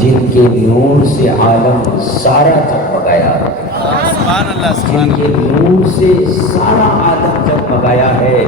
جن کے نور سے عالم سارا جگمگایا، جن کے نور سے سارا عالم جگمگایا ہے،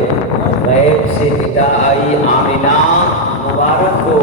غیب سے ندا آئی آمنہ مبارک ہو،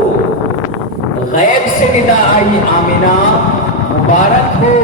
غیب سے ندا آئی آمنہ مبارک ہو،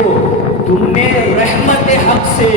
تم نے رحمت حق سے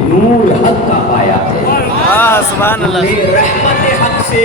نور حق کا پایا ہے، سبحان اللہ، تم نے رحمت حق سے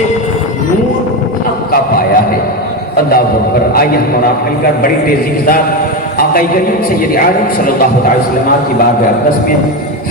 نور حق کا پایا ہے۔ اللہ اکبر۔ آئیے ہم اور آپ مل کر بڑی تیزی کے ساتھ آقا کریم سید عالم صلی اللہ علیہ وسلم کی بارگاہ اقدس میں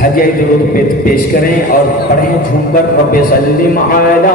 ہدیہ درود پیش کریں اور پڑھیں جھوم کر رب سلم علی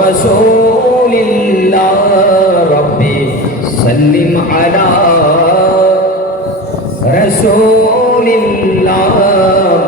رسول اللہ، رب سلم علی رسول اللہ،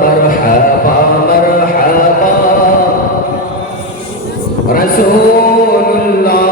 مرحبا مرحبا رسول اللہ،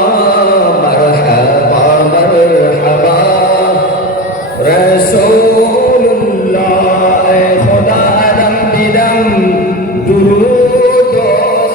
مرحبا مرحبا رسول اللہ، اے خدا دم بدم درود و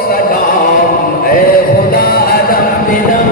سلام، اے خدا دم بدم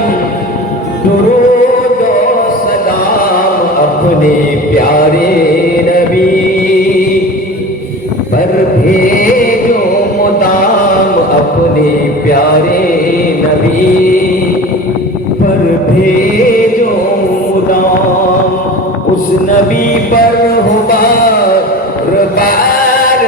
درود و سلام، اپنے پیارے نبی پر بھیجو مدام، اپنے پیارے نبی پر بھیجو مدام، اس نبی پر ہو بار بار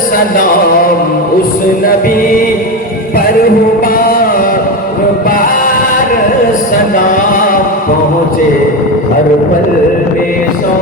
سلام، اس نبی پر ہو بار بار سلام، پہنچے ہر پل میں سو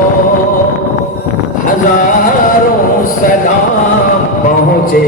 ہزاروں سلام، پہنچے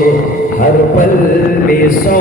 ہر پل میں سو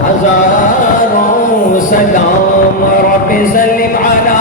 ہزاروں سلام، رب سلم علی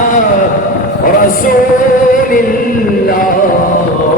رسول اللہ،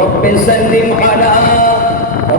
رب سلم علی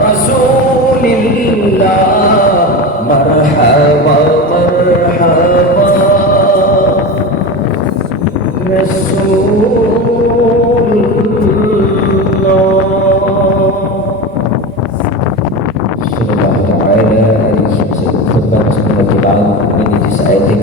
رسول اللہ، مرحبا مرحبا رسول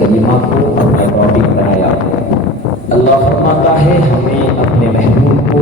کریمہ کو اپنا ٹاپک بنایا۔ اللہ فرماتا ہے ہمیں اپنے محبوب کو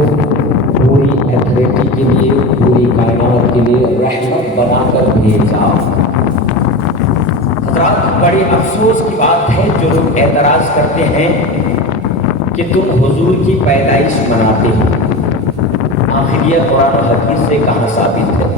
پوری ایتھریٹی کے لیے، پوری کائنات کے لیے رحمت بنا کر بھیجا۔ حضرات بڑی افسوس کی بات ہے جو لوگ اعتراض کرتے ہیں کہ تم حضور کی پیدائش مناتے ہو، آخر یہ قرآن و حدیث سے کہاں ثابت ہے؟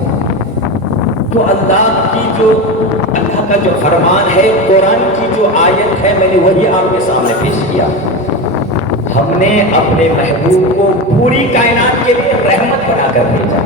تو اللہ کا جو فرمان ہے، قرآن کی جو آیت ہے، میں نے وہی آپ کے سامنے پیش کیا۔ ہم نے اپنے محبوب کو پوری کائنات کے لیے رحمت بنا کر بھیجا۔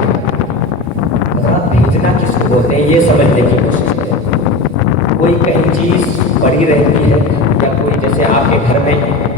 حضرات بھیجنا کس کو بولتے ہیں یہ سمجھنے کی کوشش کریں۔ کوئی کہیں چیز پڑی رہتی ہے یا کوئی جیسے آپ کے گھر میں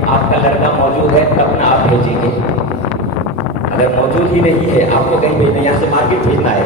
آپ کا لڑکا موجود ہے تب نہ آپ بھیجیں گے، اگر موجود ہی نہیں ہے آپ کو کہیں بھیجنا، یہاں سے مارکیٹ بھیجنا ہے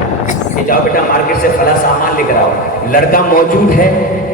کہ جاؤ بیٹا مارکیٹ سے فلاں سامان لے کر آؤ، لڑکا موجود ہے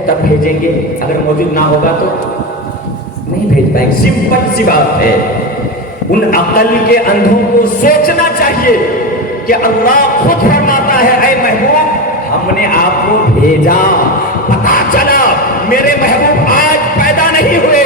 تب بھیجیں گے، اگر موجود نہ ہوگا تو نہیں بھیج پائیں گے۔ سمپل سی بات ہے۔ ان عقل کے اندھوں کو سوچنا چاہیے کہ اللہ خود فرماتا ہے اے محبوب ہم نے آپ کو بھیجا۔ پتا چلا میرے محبوب آج پیدا نہیں ہوئے،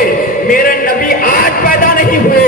میرے نبی آج پیدا نہیں ہوئے،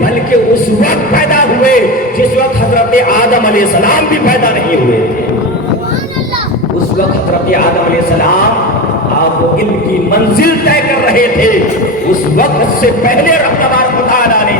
بلکہ اس وقت پیدا ہوئے جس وقت حضرت آدم علیہ السلام بھی پیدا نہیں ہوئے تھے۔ اس وقت حضرت آدم علیہ السلام آپ علم کی منزل طے کر رہے تھے، اس وقت سے پہلے رب تبارک و تعالیٰ نے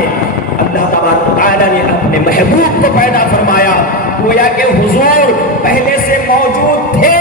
اللہ تبارک و تعالیٰ نے اپنے محبوب کو پیدا فرمایا، گویا کہ حضور پہلے سے موجود تھے،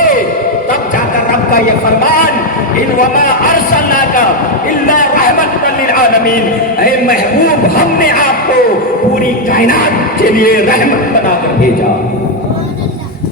تب جا کر رب کا یہ فرمان ان وما ارسلناک الا رحمۃ للعالمین، اے محبوب ہم نے آپ کو پوری کائنات کے لیے رحمت بنا کر بھیجا۔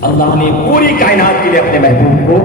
اللہ نے پوری کائنات کے لیے اپنے محبوب کو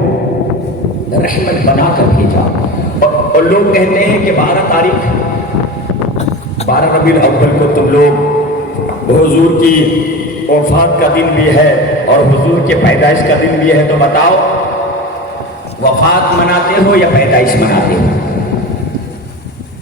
رحمت بنا کر بھیجا۔ اور لوگ کہتے ہیں کہ 12 ربیع الاول کو تم لوگ حضور کی وفات کا دن بھی ہے اور حضور کے پیدائش کا دن بھی ہے، تو بتاؤ وفات مناتے ہو یا پیدائش مناتے ہو؟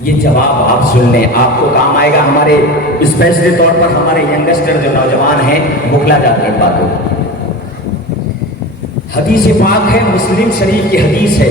یہ جواب آپ سن لیں، آپ کو کام آئے گا۔ ہمارے اسپیشلی طور پر ہمارے ینگسٹر جو نوجوان ہیں بھگلا جاتے ہیں باتوں۔ حدیث پاک ہے، مسلم شریف کی حدیث ہے،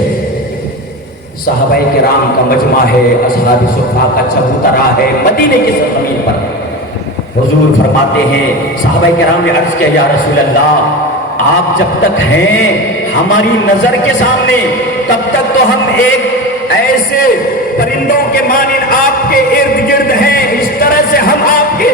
صحابہ کرام کا مجمع ہے، اصحاب صفا کا چبوترا ہے مدینے کی سرزمین پر۔ حضور فرماتے ہیں صحابہ کرام نے عرض کیا یا رسول اللہ آپ جب تک ہیں ہماری نظر کے سامنے تب تک تو ہم ایک ایسے پرندوں کے مانند آپ کے ارد گرد ہیں، اس طرح سے ہم آپ کے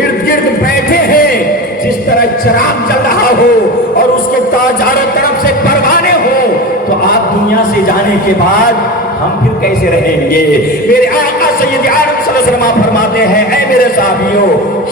ارد گرد بیٹھے ہیں جس طرح چراغ جل رہا ہو اور اس کے چاروں طرف سے پروانے ہوں، تو آپ دنیا سے جانے کے بعد ہم پھر کیسے رہیں گے؟ میرے آقا سید عالم صلی اللہ علیہ وسلم فرماتے ہیں اے میرے صحابیوں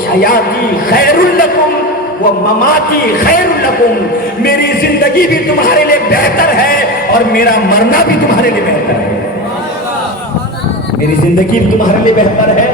حیاتی خیر لکم و مماتی خیر لکم، میری زندگی بھی تمہارے لیے بہتر ہے اور میرا مرنا بھی تمہارے لیے بہتر ہے۔ میری زندگی بھی تمہارے لیے بہتر ہے،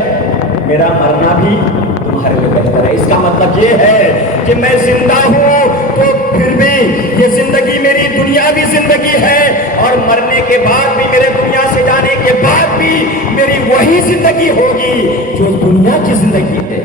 میرا مرنا بھی تمہارے لیے بہتر ہے۔ اس کا مطلب یہ ہے کہ میں زندہ ہوں تو پھر بھی یہ زندگی میری دنیاوی زندگی ہے اور مرنے کے بعد بھی، میرے دنیا سے جانے کے بعد بھی میری وہی زندگی ہوگی جو دنیا کی زندگی ہے۔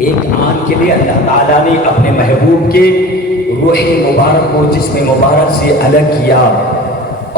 ایک آن کے لیے اللہ تعالیٰ نے اپنے محبوب کے روح مبارک کو جسم مبارک سے الگ کیا،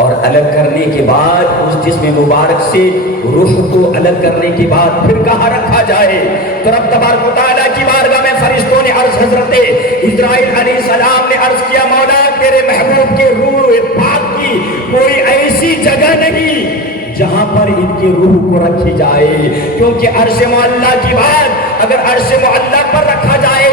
اور الگ کرنے کے بعد اس جسم مبارک سے روح کو الگ کرنے کے بعد پھر کہاں رکھا جائے؟ تو رب تبارک و تعالیٰ کی بارگاہ میں فرشتوں نے عرض، حضرت اسرائیل علیہ السلام نے عرض کیا مولا تیرے محبوب کے روح پاک کی کوئی ایسی جگہ نہیں جہاں پر ان کی روح کو رکھی جائے، کیونکہ عرش معلیٰ کی بات اگر عرش معلیٰ پر رکھا جائے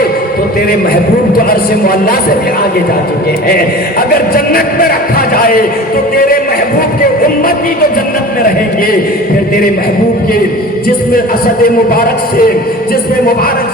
تو تیرے محبوب تو عرش معلیٰ سے بھی آگے جا چکے ہیں، اگر جنت میں رکھا جائے تو تیرے محبوب کے امتی تو جنت میں رہیں گے، پھر تیرے محبوب کے جسم اسد مبارک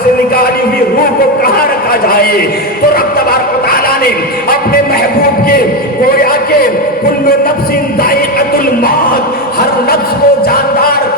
سے نکالی ہوئی روح کو کہاں رکھا جائے؟ تو رب تبارک و تعالیٰ نے اپنے محبوب کے گویا کے کل نفس ذائقۃ الموت، ہر نفس کو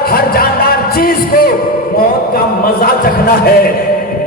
ہر جاندار چیز کو موت کا مزہ چکھنا ہے۔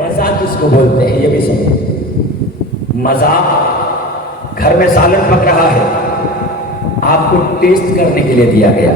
مزہ کس کو بولتے ہیں یہ بھی سمجھو۔ مزہ، گھر میں سالن پک رہا ہے، آپ کو ٹیسٹ کرنے کے لیے دیا گیا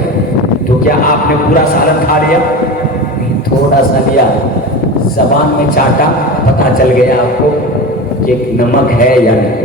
تو کیا آپ نے پورا سالن کھا لیا؟ تھوڑا سا لیا، زبان میں چاٹا، پتہ چل گیا آپ کو کہ نمک ہے یا نہیں۔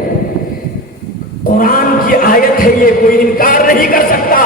قرآن کی آیت ہے یہ، کوئی انکار نہیں کر سکتا۔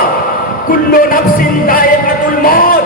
کل نفس ذائقۃ الموت،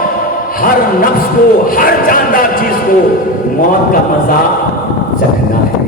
ہر نفس کو، ہر جاندار چیز کو موت کا مزہ چکھنا ہے۔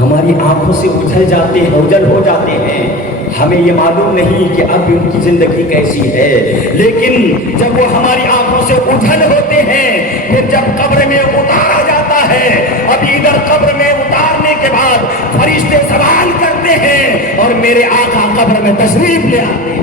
ہماری آنکھوں سے اوجھل ہو جاتے ہیں، ہمیں یہ معلوم نہیں کہ اب ان کی زندگی کیسی ہے، لیکن جب وہ ہماری آنکھوں سے اوجھل ہوتے ہیں، پھر جب قبر میں اتارا جاتا ہے، اب ادھر قبر میں اتارنے کے بعد فرشتے سوال کرتے ہیں اور میرے آقا قبر میں تشریف لے آتے ہیں۔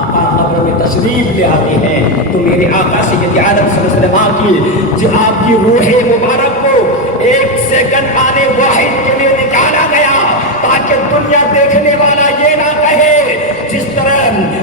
آقا قبر میں تشریف لے آتے ہیں تو میرے آقا سید عالم صلی اللہ علیہ وسلم کی آپ کی روح مبارک کو ایک سیکنڈ آنے واحد کے لیے نکالا گیا تاکہ دنیا دیکھنے والا یہ نہ کہے جس طرح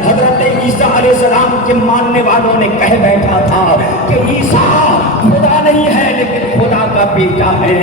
حضرت عیسیٰ علیہ السلام کے ماننے والوں نے کہہ بیٹھا تھا کہ عیسیٰ خدا نہیں ہے لیکن خدا کا بیٹا ہے،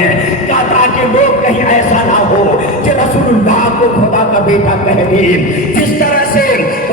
کیا تاکہ لوگ کہیں ایسا نہ ہو کہ رسول اللہ کو خدا کا بیٹا کہہ دے، جس طرح سے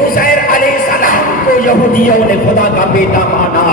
عزیر علیہ السلام کو یہودیوں نے خدا کا بیٹا مانا،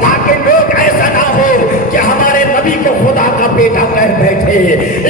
تاکہ لوگ ایسا نہ ہو کہ ہمارے نبی کو خدا کا بیٹا کہہ بیٹھے۔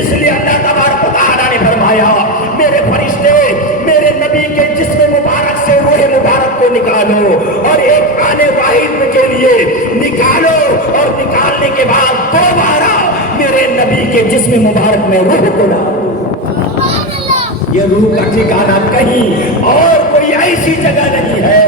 اس لیے اللہ تبارک و تعالیٰ نے فرمایا میرے فرشتے میرے نبی کے جسم مبارک سے روح مبارک کو نکالو اور ایک آنے واحد کے لیے نکالو، اور نکالنے کے بعد دوبارہ میرے نبی کے جسم مبارک میں روح کو ڈالو۔ یہ روح کا ٹھکانہ کہیں اور کوئی ایسی جگہ نہیں ہے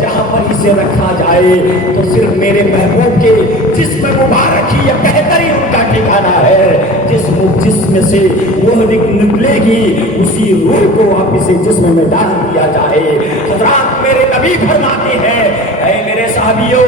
جہاں پر اسے رکھا جائے، تو صرف میرے محبوب کے جسم مبارک ہی یہ بہترین ان کا ٹھکانہ ہے۔ جسم سے وہ نکلے گی اسی روح کو واپس جسم میں ڈال دیا جائے۔ حضرات میرے نبی فرماتے ہیں اے میرے صحابیوں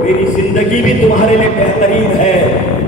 میری زندگی بھی تمہارے لیے بہترین ہے،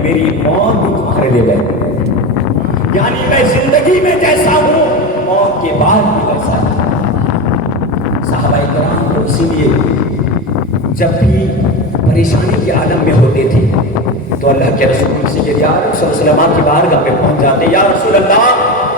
میری موت بھی تمہارے لیے بہترین ہے، یعنی میں زندگی میں جیسا ہوں موت کے بعد بھی ویسا ہوں۔ صحابہ کرام تو اسی لیے جب بھی پریشانی کے عالم میں ہوتے تھے تو اللہ کے رسول سید عالم صلی اللہ علیہ وسلم کی بارگاہ پہ پہنچ جاتے، یا رسول اللہ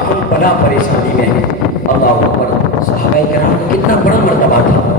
ہم بڑا پریشانی میں ہیں۔ اللہ اکبر، صحابہ کرام کا کتنا بڑا مرتبہ تھا،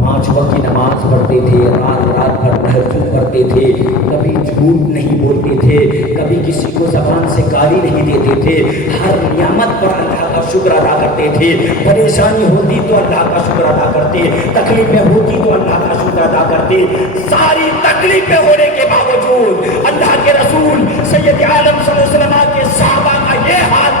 5 وقت کی نماز پڑھتے کرتے تھے، رات رات بھر تہجد پڑھتے تھے، کبھی جھوٹ نہیں بولتے تھے، کبھی کسی کو زبان سے گالی نہیں دیتے تھے، ہر نعمت پر اللہ کا شکر ادا کرتے تھے، پریشانی ہوتی تو اللہ کا شکر ادا کرتے، تکلیفیں ہوتی تو اللہ کا شکر ادا کرتے۔ ساری تکلیفیں ہونے کے باوجود اللہ کے رسول سید عالم صلی اللہ علیہ وسلم کے صحابہ کا یہ حال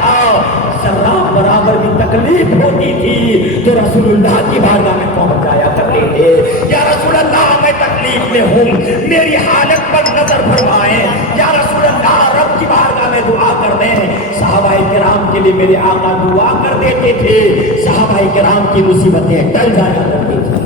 تھا، ذرہ برابر بھی تکلیف ہوتی تھی تو رسول اللہ کی بارگاہ میں پہنچ جایا کرتے تھے، یا رسول اللہ میں تکلیف میں ہوں، میری حالت پر نظر فرمائیں، یا رسول اللہ رب کی بارگاہ میں دعا کر دیں۔ صحابہ کرام کے لیے میرے آقا دعا کر دیتے تھے، صحابہ کرام کی مصیبتیں ٹل جایا کرتی تھی،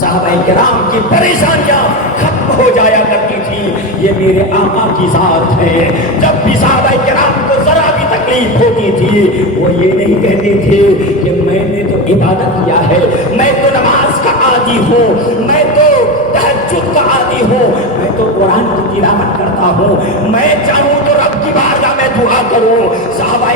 صحابہ کرام کی پریشانیاں ختم ہو جایا کرتی تھی۔ یہ میرے آقا کی ذات ہے، جب بھی صحابہ کرام کو ذرا بھی تکلیف ہوتی تھی وہ یہ نہیں کہتے تھے کہ میں نے تو عبادت کیا ہے، میں تو نماز کا عادی ہوں، میں تو تہجد کا عادی ہوں، میں تو قرآن کی تلاوت کرتا ہوں، میں چاہوں تو رب کی بارگاہ میں دعا کروں۔ صحابہ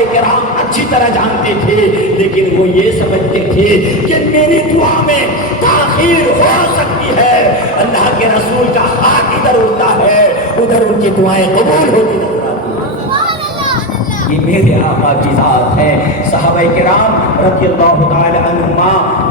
کرام اچھی طرح جانتے تھے، لیکن وہ یہ سمجھتے تھے کہ میری دعا میں تاخیر ہو سکتی ہے، اللہ کے رسول کا ہاتھ ادھر اڑتا ہے ادھر ان کی دعائیں قبول ہوتی نظر آتی ہیں۔ یہ میرے آقا کی ذات ہے۔ صحابہ کرام رضی اللہ تعالی عنہما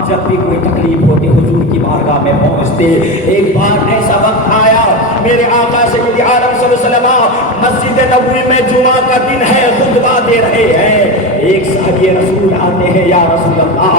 جب بھی کوئی تکلیف ہوتی حضور کی بارگاہ میں پہنچتے۔ ایک بار ایسا وقت آیا، میرے آقا سید عالم صلی اللہ علیہ وسلم مسجد نبوی میں جمعہ کا دن ہے، خطبہ دے رہے ہیں۔ ایک صحابی رسول آتے ہیں، یا رسول اللہ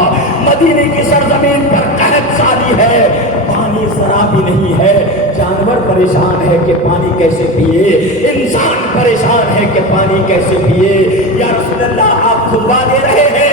مدینے کی سرزمین پر قحط سالی ہے، پانی ذرا بھی نہیں ہے، جانور پریشان ہے کہ پانی کیسے پیے، انسان پریشان ہے کہ پانی کیسے پیے۔ یا رسول اللہ آپ خطبہ دے رہے ہیں،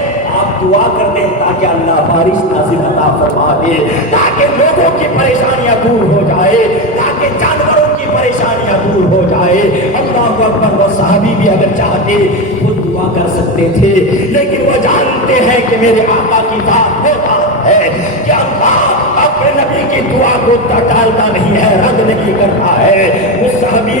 آپ دعا کر دیں تاکہ اللہ بارش نازل عطا فرما دے، تاکہ لوگوں کی پریشانیاں دور ہو جائے، تاکہ جانوروں کی پریشانیاں دور ہو جائے۔ اللہ اکبر۔ وہ صحابی بھی اگر چاہتے وہ دعا کر سکتے تھے، لیکن وہ جانتے ہیں کہ میرے آقا کی ذات وہ ذات ہے کہ اللہ اپنے نبی کی دعا کو ٹالتا نہیں ہے، رد نہیں کرتا ہے۔ وہ صحابی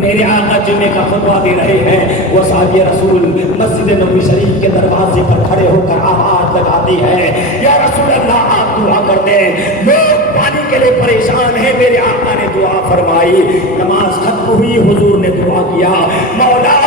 میرے آقا جمعے کا خطبہ دے رہے ہیں، وہ صحابی رسول مسجد نبوی شریف کے دروازے پر کھڑے ہو کر آواز لگاتے ہیں، یا رسول اللہ آپ دعا کر دیں، لوگ پانی کے لیے پریشان ہیں۔ میرے آقا نے دعا فرمائی، نماز ختم ہوئی، حضور نے دعا کیا، مولا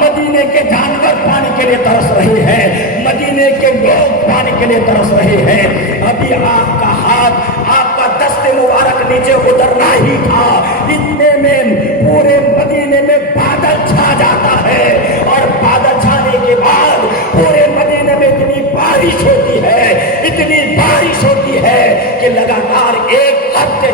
مدینے کے جانور پانی کے لیے ترس رہے ہیں، مدینے کے لوگ پانی کے لیے ترس رہے ہیں، ابھی آپ کا ہاتھ، آپ کا دست مبارک نیچے اترنا ہی تھا، اتنے میں پورے مدینے میں بادل چھا جاتا ہے، اور بادل چھانے کے بعد پورے مدینے میں اتنی بارش ہوتی ہے، اتنی بارش ہوتی ہے کہ لگاتار ایک ہفتے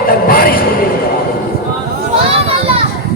تک بارش ہوتی ہے،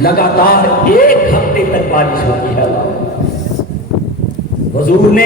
لگاتار ایک ہفتے تک بارش ہوتی ہے۔ حضور نے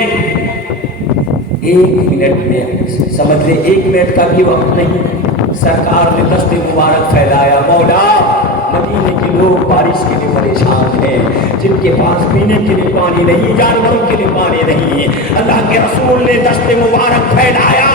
ایک منٹ میں، سمجھ لے ایک منٹ کا بھی وقت نہیں، سرکار نے دست مبارک پھیلایا، مولا مدینے کے لوگ بارش کے لیے پریشان ہیں، جن کے پاس پینے کے لیے پانی نہیں، جانوروں کے لیے پانی نہیں۔ اللہ کے رسول نے دست مبارک پھیلایا،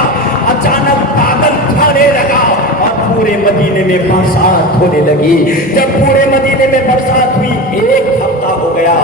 اچانک بادل چھانے لگا اور پورے مدینے میں برسات ہونے لگی۔ جب پورے مدینے میں برسات ہوئی، ایک ہفتہ ہو گیا،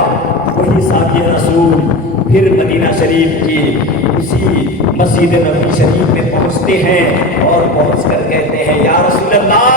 وہی صحابی رسول پھر مدینہ شریف کی اسی مسجد نبوی شریف میں پہنچتے ہیں، اور پہنچ کر کہتے ہیں، یا رسول اللہ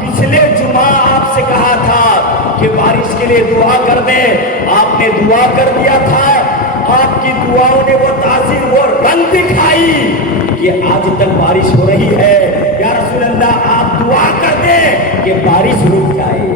پچھلے جمعہ آپ سے کہا تھا کہ بارش کے لیے دعا کر دیں، آپ نے دعا کر دیا تھا، آپ کی دعاؤں نے وہ تاثیر، وہ رنگ دکھائی کہ آج تک بارش ہو رہی ہے۔ یا رسول اللہ آپ دعا کر دیں کہ بارش رک جائے۔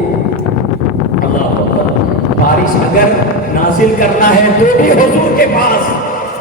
اللہ اکبر۔ بارش اگر نازل کرنا ہے تو بھی حضور کے پاس،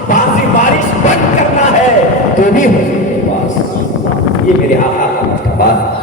بارش بند کرنا ہے تو بھی حضور کے پاس۔ یہ میرے آقا کا مرتبہ ہے۔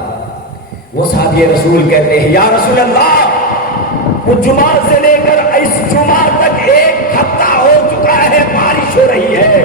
وہ صحابی رسول کہتے ہیں، یا رسول اللہ وہ جمعہ سے لے کر اس جمعہ تک ایک ہفتہ ہو چکا ہے، بارش ہو رہی ہے،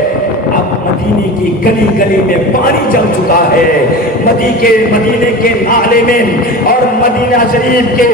اب مدینے کی گلی گلی میں پانی جم چکا ہے، مدینے کے نالے میں اور مدینہ شریف کے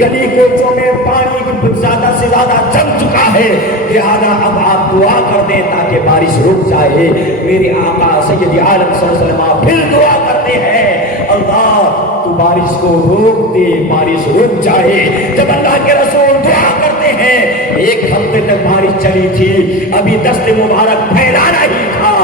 گلی کوچوں میں پانی زیادہ سے زیادہ جم چکا ہے، لہذا اب آپ دعا کر دیں تاکہ بارش رک جائے۔ میرے آقا سید عالم صلی اللہ علیہ وسلم پھر دعا کرتے ہیں، اللہ تو بارش کو روک دے، بارش رک جائے۔ جب اللہ کے رسول دعا کرتے ہیں، ایک ہفتے تک بارش چلی تھی، ابھی دست مبارک پھیلانا ہی تھا،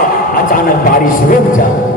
اچانک بارش رک جائے۔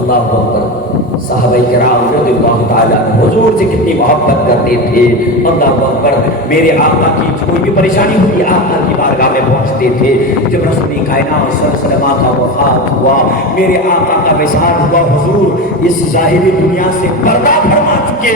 اللہ اکبر، صحابہ کرام رضی اللہ تعالیٰ حضور سے کتنی محبت کرتے تھے۔ اللہ اکبر، میرے آقا کی کوئی بھی پریشانی ہوئی آقا کی بارگاہ میں پہنچتے تھے۔ جب رسول کائنات صلی اللہ علیہ وسلم کا وفات ہوا، میرے آقا کا وصال ہوا، حضور اس ظاہری دنیا سے پردہ فرما چکے۔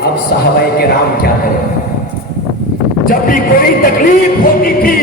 اب صحابہ کرام کیا کریں؟ جب بھی کوئی تکلیف ہوتی تھی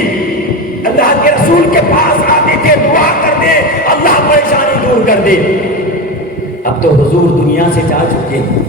اللہ کے رسول کے پاس آتے تھے، دعا کر دے اللہ پریشانی دور کر دے۔ اب تو حضور دنیا سے جا چکے ہیں،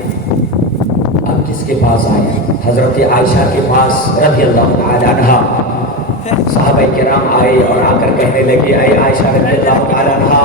اب کس کے پاس آئے؟ حضرت عائشہ کے پاس رضی اللہ تعالیٰ عنہا۔ صحابہ کرام آئے اور آ کر کہنے لگے، اے عائشہ رضی اللہ تعالیٰ عنہا،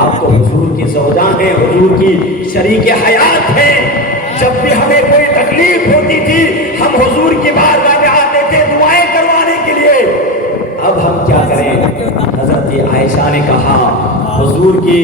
آپ تو حضور کی زوجہ ہیں، حضور کی شریک حیات ہیں، جب بھی ہمیں کوئی تکلیف ہوتی تھی ہم حضور کی بارگاہ میں آتے تھے دعائیں کروانے کے لیے، اب ہم کیا کریں؟ حضرت عائشہ نے کہا، حضور کی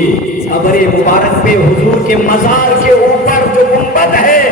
قبر مبارک پہ، حضور کے مزار کے اوپر جو گنبد ہے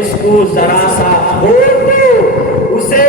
اس کو ذرا سا کھول دو، اسے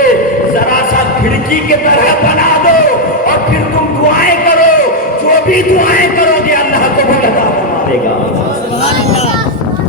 ذرا سا کھڑکی کی طرح بنا دو اور پھر تم دعائیں کرو، جو بھی دعائیں کرو گے اللہ قبول عطا فرما دے گا۔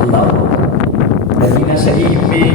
اللہ مدینہ شریف میں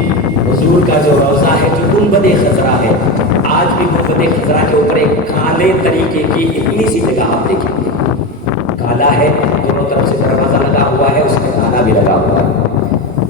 حضور کا جو روضہ ہے، جو گنبد خضرا ہے، آج بھی گنبد خضرا کے اوپر ایک کالے طریقے کی اتنی سی جگہ آپ دیکھیں گے، کالا ہے، دونوں طرف سے دروازہ لگا ہوا ہے، اس میں تالا بھی لگا ہوا ہے،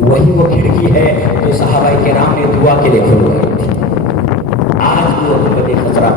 وہی وہ کھڑکی ہے جو صحابہ کرام نے دعا کے لیے کھول کر تھی۔ آج بھی وہ گنبد خضرا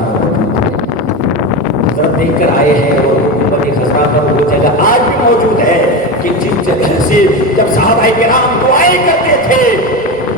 حضرت دیکھ کر آئے ہیں، اور گنبد خضرا پر وہ جگہ آج بھی موجود ہے کہ جس جگہ سے جب صحابہ کرام دعائیں کرتے تھے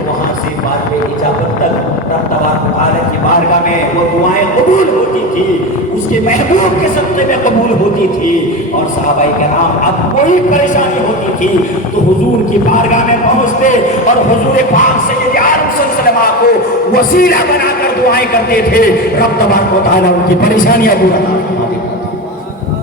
وہاں سے بعد میں اجابت تک رب تبارک و تعالیٰ کی بارگاہ میں وہ دعائیں قبول ہوتی تھی، اس کے محبوب کے صدقے میں قبول ہوتی تھی۔ اور صحابہ کرام اب کوئی پریشانی ہوتی تھی تو حضور کی بارگاہ میں پہنچتے اور حضور پاک سید عالم صلی اللہ علیہ وسلم کو وسیلہ بنا کر دعائیں کرتے تھے، رب تبارک و تعالیٰ ان کی پریشانیاں دور فرما دیتا تھا۔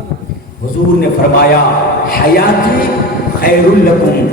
حضور نے فرمایا، حیاتی خیر لکم،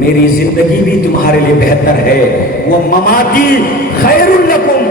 میری زندگی بھی تمہارے لیے بہتر ہے، وہ مماتی خیر لکم،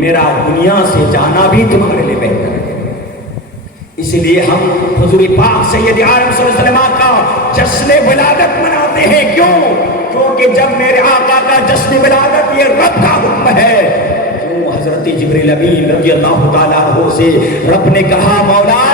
میرا دنیا سے جانا بھی تمہارے لیے بہتر ہے۔ اس لیے ہم حضور پاک سید عالم صلی اللہ علیہ وسلم کا جشن ولادت مناتے ہیں۔ کیوں؟ کیونکہ جب میرے آقا کا جشن ولادت یہ رب کا حکم ہے، کیوں حضرت جبریل امین رضی اللہ تعالیٰ عنہ سے رب نے کہا، مولا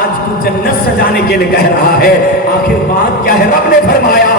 آج تو جنت سجانے کے لیے کہہ رہا ہے، آخر بات کیا ہے؟ رب نے فرمایا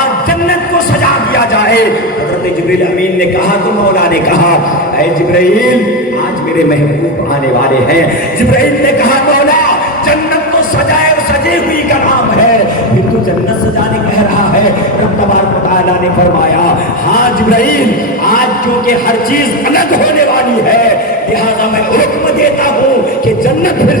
آج جنت کو سجا دیا جائے۔ حضرت جبریل امین نے کہا تو مولا نے کہا، اے جبرائیل آج میرے محبوب آنے والے ہیں۔ جبرائیل نے کہا، مولا جنت تو سجائے اور سجے ہوئی کا نام ہے، پھر تو جنت سجانے کہہ رہا ہے؟ رب تبارک و تعالیٰ نے فرمایا، ہاں جبرائیل آج کیونکہ ہر چیز الگ ہونے والی ہے لہذا میں حکم دیتا ہوں کہ جنت پھر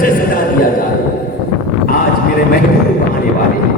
سے سجا دیا جائے۔ آج میرے محبوب آنے والے ہیں،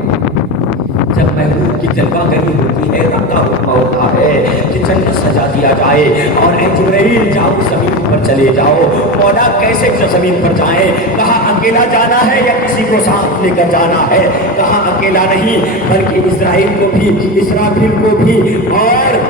جب محبوب کی جلوہ گری ہوتی ہے رب کا حکم ہوتا ہے کہ جنت سجا دیا جائے۔ اور اے جبرائیل جاؤ زمین پر چلے جاؤ۔ مولا کیسے زمین پر جائیں؟ کہا اکیلا جانا ہے یا کسی کو ساتھ لے کر جانا ہے؟ کہا اکیلا نہیں بلکہ اسرائیل کو بھی، اسرافیل کو بھی اور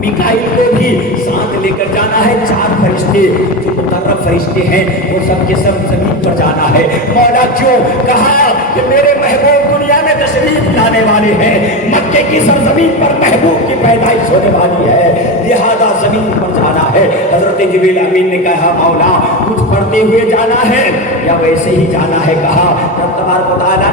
میکائیل کو بھی ساتھ لے کر جانا ہے۔ 4 فرشتے جو مقرب فرشتے ہیں وہ سب کے سب زمین پر جانا ہے۔ مولا کیوں؟ کہا کہ میرے محبوب دنیا میں تشریف لانے والے ہیں، مکے کی سرزمین پر محبوب کی پیدائش ہونے والی ہے لہذا زمین پر جانا ہے۔ حضرت جبریل امین نے کہا، مولا کچھ پڑھتے ہوئے جانا ہے یا ویسے ہی جانا ہے؟ کہا رب تبارک و تعالیٰ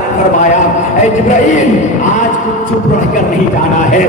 نے فرمایا، اے جبرائیل آج کچھ چپ رہ کر نہیں جانا ہے،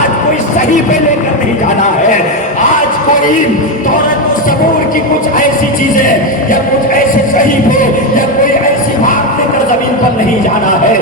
آج کوئی صحیح پہ لے کر نہیں جانا ہے، آج کوئی تورات و زبور کی کچھ ایسی چیزیں یا کچھ ایسے صحیفے یا کوئی ایسی بات لے کر زمین پر نہیں جانا ہے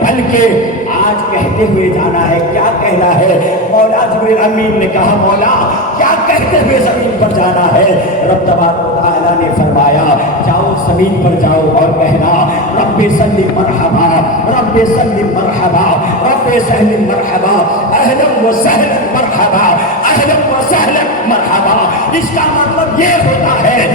بلکہ آج کہتے ہوئے جانا ہے۔ کیا کہنا ہے؟ مولا جبریل امین نے کہا، مولا کیا کہتے ہوئے زمین پر جانا ہے؟ رب تبارک و تعالیٰ نے فرمایا، جاؤ زمین پر جاؤ اور کہنا، رب سلم مرحبا، رب سلم مرحبا، رب سلم مرحبا، اہلا و سہلا مرحبا، اہلا و سہلا مرحبا۔ اس کا مطلب یہ ہوتا ہے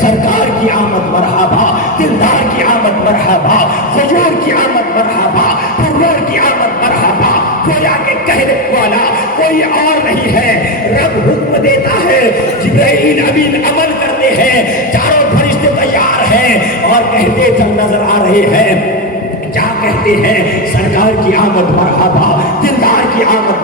سرکار کی آمد مرحبا، دلدار کی آمد مرحبا، حضور کی آمد مرحبا، پرور کی آمد مرحبا۔ گویا کہ کہنے والا کوئی اور نہیں ہے، رب حکم دیتا ہے، جبرائیل امین عمل کرتے ہیں، چاروں فرشتے تیار ہیں اور کہتے جب نظر آ رہے ہیں جا کہتے ہیں سرکار کی آمد مرحبا، دلدار کی آمد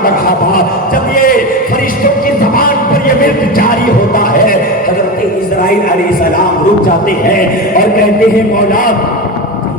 مرحبا۔ جب یہ فرشتوں کی زبان پر یہ ورد جاری ہوتا ہے، حضرت اسرائیل علیہ السلام رک جاتے ہیں اور کہتے ہیں مولا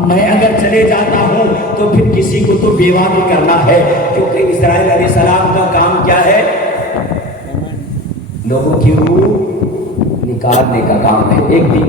میں اگر چلے جاتا ہوں تو پھر کسی کو تو بیوہ بھی کرنا ہے، کیونکہ اسرائیل علیہ السلام کا کام کیا ہے؟ لوگوں کی روح نکالنے کا کام ہے۔ ایک دن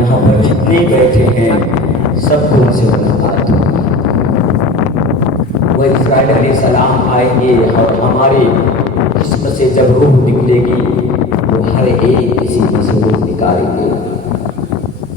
یہاں پر جتنے بیٹھے ہیں سب کو ان سے ملاقات ہوگی۔ وہ اسرائیل علیہ السلام آئیں گے اور ہمارے جسم سے جب روح نکلے گی وہ ہر ایک کسی کی سے روح نکالیں گے،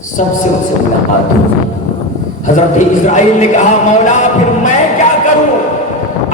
سب سے ان سے ملاقات ہوگی۔ حضرت اسرائیل نے کہا مولا پھر میں کیا کروں؟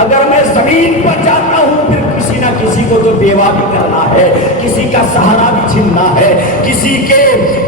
اگر میں زمین پر جاتا ہوں پھر کسی نہ کسی کو تو بیوہ بھی کرنا ہے، کسی کا سہارا بھی چھیننا ہے، کسی کے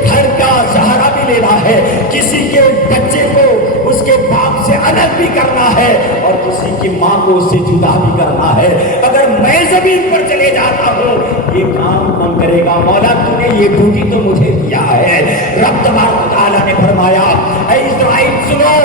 گھر کا سہارا بھی لینا ہے، کسی کے بچے کو اس کے باپ سے الگ بھی کرنا ہے اور کسی کی ماں کو اس سے جدا بھی کرنا ہے۔ اگر میں زمین پر چلے جاتا ہوں یہ کام کون کرے گا؟ مولا تو نے یہ ڈیوٹی تو مجھے دیا ہے۔ رب تبارک و تعالیٰ نے فرمایا اے اسرائیل سنو،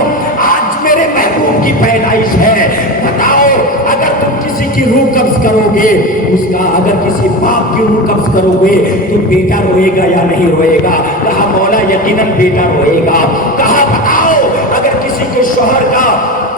آج میرے محبوب کی پیدائش ہے، بتاؤ اگر تم کسی کی روح قبض کرو گے، اس کا اگر کسی باپ کی روح قبض کرو گے تو بیٹا روئے گا یا نہیں روئے گا؟ کہا مولا یقیناً بیٹا روئے گا۔ کہا بتاؤ اگر کسی کے شوہر کا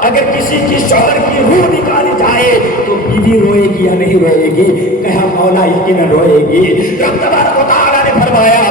اگر کسی کی شوہر کی روح نکالی جائے تو بیوی روئے گی یا نہیں روئے گی؟ کہا مولا یقیناً روئے گی۔ رب تبارک و تعالیٰ نے فرمایا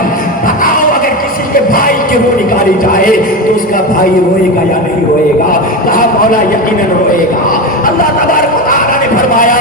بتاؤ اگر کسی کے بھائی کی روح نکالی جائے تو اس کا بھائی روئے گا یا نہیں روئے گا؟ کہا مولا یقیناً روئے گا۔ اللہ تبارک و تعالیٰ نے فرمایا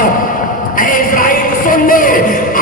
اے اسرائیل سن لے،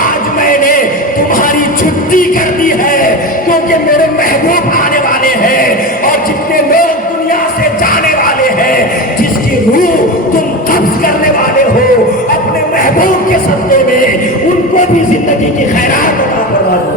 آج میں نے تمہاری چھٹی کر دی ہے کیونکہ میرے محبوب آنے والے ہیں، اور جتنے لوگ دنیا سے جانے والے ہیں جس کی روح تم قبض کرنے والے ہو اپنے محبوب کے صدقے میں ان کو بھی زندگی کی خیرات عطا کروا دو،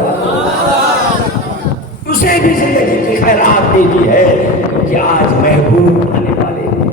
اسے بھی زندگی کی خیرات دے دی ہے کیونکہ آج محبوب آنے والے ہیں۔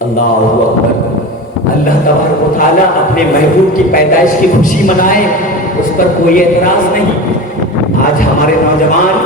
اللہ اکبر۔ اللہ تبارک و تعالیٰ اپنے محبوب کی پیدائش کی خوشی منائے، اس پر کوئی اعتراض نہیں۔ آج ہمارے نوجوان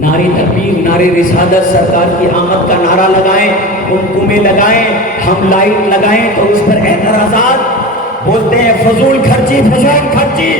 ناری تکبیر، ناری رسالت، سرکار کی آمد کا نعرہ لگائیں، قمقمے لگائیں، ہم لائٹ لگائیں تو اس پر اعتراضات، بولتے ہیں فضول خرچی فضول خرچی۔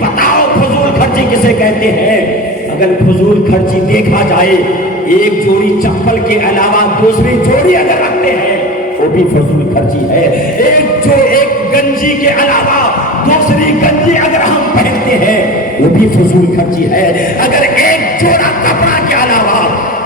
بتاؤ فضول خرچی کسے کہتے ہیں؟ اگر فضول خرچی دیکھا جائے ایک جوڑی چپل کے علاوہ دوسری جوڑی اگر رکھتے ہیں وہ بھی فضول خرچی ہے۔ ایک گنجی کے علاوہ دوسری گنجی اگر ہم پہنتے ہیں وہ بھی فضول خرچی ہے۔ اگر ایک جوڑا کپڑا کے علاوہ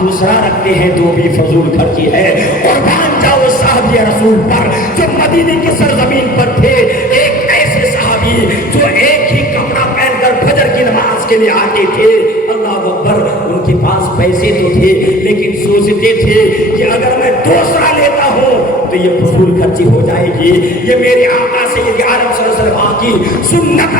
دوسرا رکھتے ہیں تو بھی فضول خرچی ہے۔ قربان جاؤ صحابی رسول پر جو مدینے کی سرزمین پر تھے، ایک ایسے صحابی جو ایک ہی کپڑا پہن کر فجر کی نماز کے لیے آتے تھے۔ اللہ اکبر، ان کے پاس پیسے تو تھے لیکن سوچتے تھے کہ اگر میں دوسرا لیتا ہوں تو یہ فضول خرچی ہو جائے گی۔ یہ میرے آقا سید عالم صلی اللہ علیہ وسلم کی سنت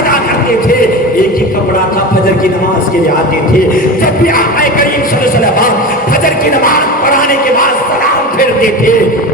ادا کرتے تھے، ایک ہی کپڑا تھا، فجر کی نماز کے لیے آتے تھے۔ جب بھی آقا کریم صلی اللہ علیہ وسلم فجر کی نماز پڑھانے کے بعد سلام پھیرتے تھے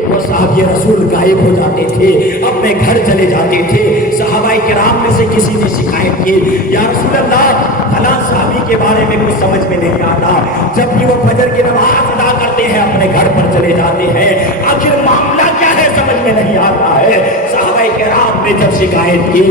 وہ صحابی رسول غائب ہو جاتے تھے، اپنے گھر چلے جاتے تھے۔ صحابہ کرام میں سے کسی نے شکایت کی یا رسول اللہ فلاں صحابی کے بارے میں کچھ سمجھ میں نہیں آتا، جب بھی وہ فجر کی نماز ادا کرتے ہیں اپنے گھر پر چلے جاتے ہیں، آخر معاملہ کیا ہے سمجھ میں نہیں آتا ہے۔ صحابہ کرام نے جب شکایت کی،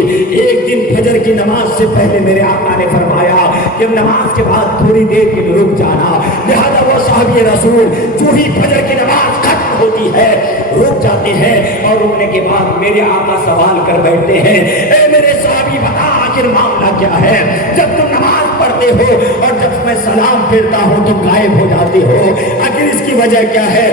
ایک دن فجر کی نماز سے پہلے میرے آقا نے فرمایا کہ نماز کے بعد تھوڑی دیر کے لیے رک جانا، لہذا وہ صحابی رسول جو ہی فجر کی نماز ختم ہوتی ہے رک جاتے ہیں، اور رکنے کے بعد میرے آقا سوال کر بیٹھتے ہیں اے میرے صحابی بتا آخر معاملہ کیا ہے؟ جب تم نماز پڑھتے ہو اور جب میں سلام پھیرتا ہوں تو غائب ہو جاتے ہو، آخر اس کی وجہ کیا ہے؟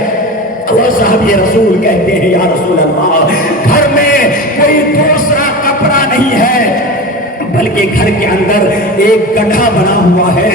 وہ صحابی رسول کہتے ہیں یا رسول اللہ گھر میں کوئی دوسرا کپڑا نہیں ہے بلکہ گھر کے اندر ایک گڑھا بنا ہوا ہے،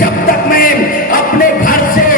جب تک میں اپنے گھر سے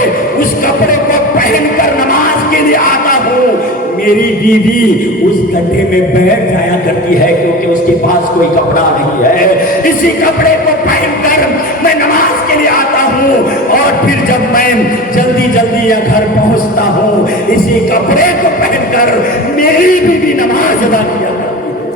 اس کپڑے کو پہن کر نماز کے لیے آتا ہوں میری بیوی اس گڈھے میں بیٹھ جایا کرتی ہے کیونکہ اس کے پاس کوئی کپڑا نہیں ہے۔ اسی کپڑے کو پہن کر میں نماز کے لیے آتا ہوں اور پھر جب میں جلدی جلدی یا گھر پہنچتا ہوں اسی کپڑے کو پہن کر میری بیوی نماز ادا کیا کرتی ہے۔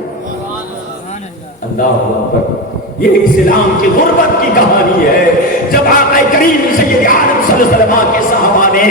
اللہ اکبر، یہ اسلام کی غربت کی کہانی ہے۔ جب آقا کریم سید عالم صلی اللہ علیہ وسلم کے صحابہ نے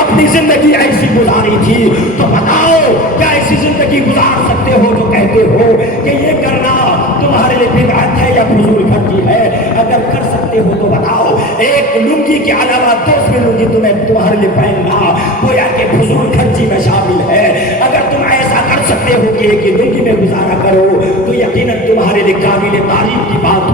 اپنی زندگی ایسی گزاری تھی، تو بتاؤ کیا ایسی زندگی گزار سکتے ہو جو کہتے ہو کہ یہ کرنا تمہارے لیے بدعت ہے یا فضول خرچی ہے؟ اگر کر سکتے ہو تو بتاؤ، ایک لنگی کے علاوہ دوسری لنگی تمہارے لیے پہننا گویا کہ فضول خرچی میں شامل ہے۔ اگر تم ایسا کر سکتے ہو کہ ایک لنگی میں گزارا کرو تو یقیناً تمہارے لیے قابل تعریف کی بات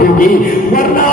ہوگی، ورنہ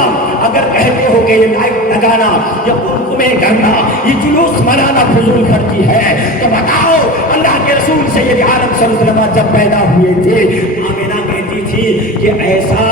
اگر کہتے ہو کہ یہ لائٹ لگانا یا قمقمے کرنا، یہ جلوس منانا فضول خرچی ہے، تو بتاؤ اللہ کے رسول سید عالم صلی اللہ علیہ وسلم جب پیدا ہوئے تھے، آمینہ کہتی تھی کہ ایسا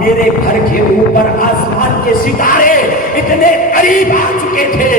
میرے گھر کے اوپر آسمان کے ستارے اتنے قریب آ چکے تھے،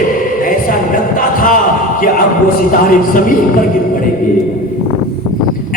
ایسا لگتا تھا کہ اب وہ ستارے زمین پر گر پڑیں گے،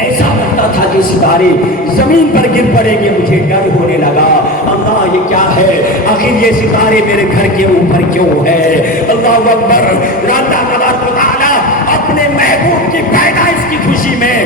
ایسا لگتا تھا کہ ستارے زمین پر گر پڑیں گے۔ مجھے ڈر ہونے لگا، اللہ یہ کیا ہے، آخر یہ ستارے میرے گھر کے اوپر کیوں ہے؟ اللہ اکبر۔ اللہ تبارک و تعالیٰ اپنے محبوب کی پیدائش کی خوشی میں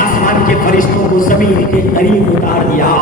آسمان کے فرشتوں کو زمین کے قریب اتار دیا۔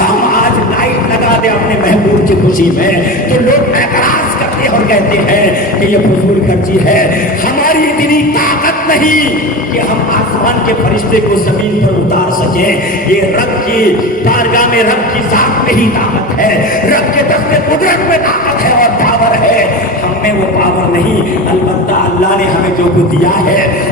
ہم آج لائٹ لگا دیں اپنے محبوب کی خوشی میں تو لوگ اعتراض کرتے اور کہتے ہیں کہ یہ فضول خرچی ہے۔ ہماری اتنی طاقت نہیں کہ ہم آسمان کے فرشتے کو زمین پر اتار سکیں، یہ رب کی بارگاہ میں رب کی ذات میں ہی طاقت ہے، رب کے دست قدرت میں طاقت ہے اور پاور ہے، ہم میں وہ پاور نہیں۔ البتہ اللہ نے ہمیں جو کچھ دیا ہے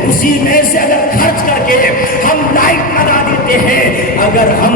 اسی میں سے اگر خرچ کر کے ہم لائٹ لگا دیتے ہیں، اگر ہم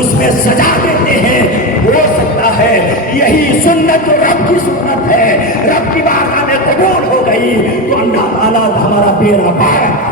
اس میں سجا دیتے ہیں، ہو سکتا ہے یہی سنت جو رب کی سنت ہے رب کی بارگاہ میں قبول ہو گئی تو اللہ تعالیٰ ہمارا بیڑا پار،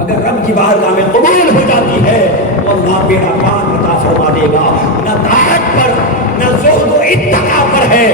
اگر رب کی بارگاہ میں قبول ہو جاتی ہے تو اللہ بیڑا پار عطا فرما دے گا۔ نہ طاقت پر نہ زہد و اتقا پر ہے،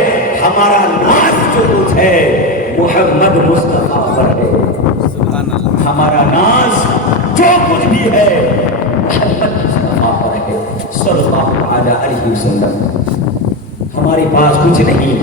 ہمارا ناز جو کچھ ہے محمد مصطفیٰ پر ہے، ہمارا ناز جو کچھ بھی ہے محمد مصطفیٰ پر ہے صلی اللہ علیہ وسلم۔ ہمارے پاس کچھ نہیں،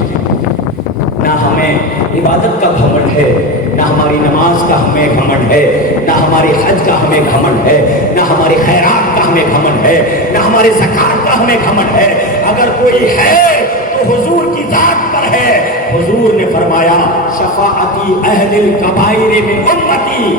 نہ ہمیں عبادت کا گھمنڈ ہے، نہ ہماری نماز کا ہمیں گھمنڈ ہے، نہ ہمارے حج کا ہمیں گھمنڈ ہے، نہ ہمارے خیرات کا ہمیں گھمنڈ ہے، نہ ہمارے زکات کا ہمیں گھمنڈ ہے۔ اگر کوئی ہے تو حضور کی ذات پر ہے۔ حضور نے فرمایا شفاعتی اہل الکبائر من امتی،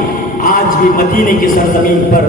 آج بھی مدینے کی سرزمین پر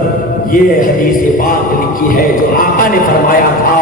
یہ حدیث پاک لکھی ہے جو آقا نے فرمایا تھا،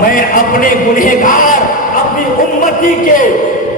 میں اپنے گنہگار اپنی امتی کے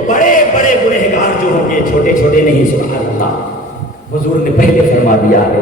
بڑے بڑے گنہگار جو ہوں گے، چھوٹے چھوٹے نہیں، سبحان اللہ، حضور نے پہلے فرما دیا ہے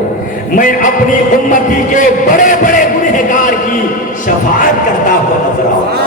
میں اپنی امتی کے بڑے بڑے گنہگار کی شفاعت کرتا ہوا نظر آؤں گا۔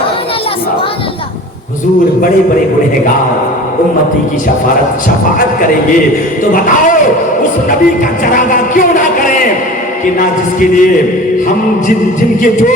حضور بڑے بڑے گنہگار امتی کی شفاعت کریں گے، تو بتاؤ اس نبی کا چراغاں کیوں نہ کریں کہ نہ جس کے لیے ہم جن کے جو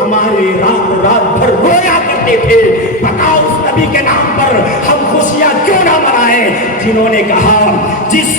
ہمارے رات بھر رویا کرتے تھے، بتاؤ اس نبی کے نام پر ہم خوشیاں کیوں نہ منائیں، جنہوں نے کہا جس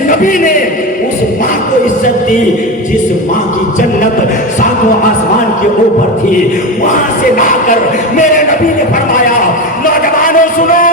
نبی نے اس ماں کو عزت دی، جس ماں کی جنت ساتوں آسمان کے اوپر تھی، وہاں سے لا کر میرے نبی نے فرمایا نوجوانوں سنو،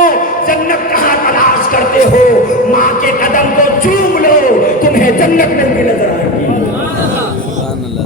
جنت کہاں تلاش کرتے ہو، ماں کے قدم کو چوم لو، تمہیں جنت میں بھی نظر آئے گی۔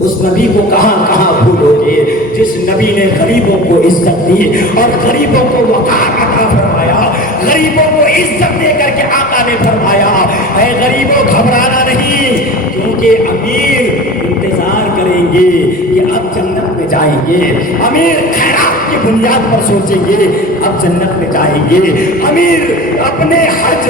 اس نبی کو کہاں کہاں بھولو گے جس نبی نے غریبوں کو عزت دی اور غریبوں کو وقار عطا فرمایا، غریبوں کو عزت دے کر کے آقا نے فرمایا اے غریبوں گھبرانا نہیں، کیونکہ امیر انتظار کریں گے کہ اب جنت میں جائیں گے، امیر خیرات کی بنیاد پر سوچیں گے اب جنت میں جائیں گے، امیر اپنے حج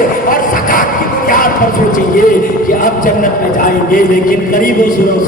اور زکات کی بنیاد پر سوچیں گے کہ اب جنت میں جائیں گے، لیکن غریبوں سنو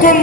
تم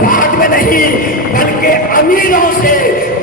بعد میں نہیں بلکہ امیروں سے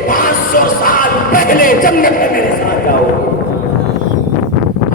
500 سال پہلے جنت میں میرے ساتھ جاؤ گے،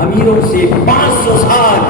امیروں سے 500 سال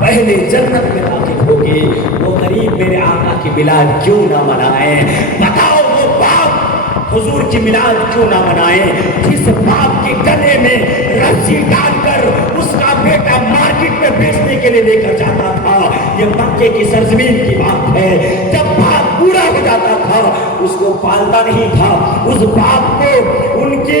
پہلے جنت میں داخل ہوگے۔ وہ غریب میرے آقا کی میلاد کیوں نہ منائیں؟ بتاؤ وہ باپ حضور کی میلاد کیوں نہ منائیں جس باپ کے گلے میں رسی ڈال کر اس کا بیٹا مارکیٹ میں بیچنے کے لیے لے کر جاتا تھا۔ یہ مکے کی سرزمین کی بات ہے، جب باپ بوڑھا ہو جاتا تھا اس کو پالتا نہیں تھا، اس باپ کو ان کی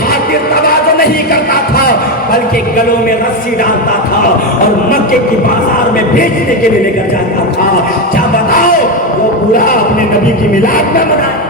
خاطر تواضع نہیں کرتا تھا بلکہ گلوں میں رسی ڈالتا تھا اور مکے کی بازار میں بیچنے کے لیے لے کر جاتا تھا۔ کیا بتاؤ وہ بوڑھا اپنے نبی کی میلاد نہ منائے؟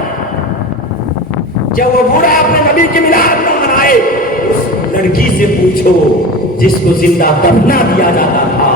کیا وہ بوڑھا اپنے نبی کی میلاد نہ منائے؟ فرمائے اس لڑکی سے پوچھو جس کو زندہ دفنا دیا جاتا تھا،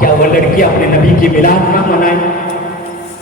کیا وہ لڑکی اپنے نبی کی میلاد نہ منائے؟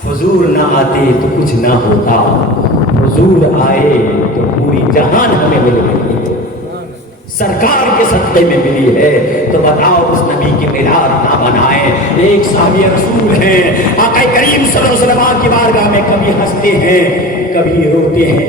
حضور نہ آتے تو کچھ نہ ہوتا، حضور آئے تو پوری جہان ہمیں مل گئی، سرکار کے صدقے میں ملی ہے، تو بتاؤ اس نبی کی میلاد نہ منائیں۔ ایک صحابی رسول ہیں، آقا کریم صلی اللہ علیہ وسلم کی بارگاہ میں کبھی ہنستے ہیں کبھی روتے ہیں،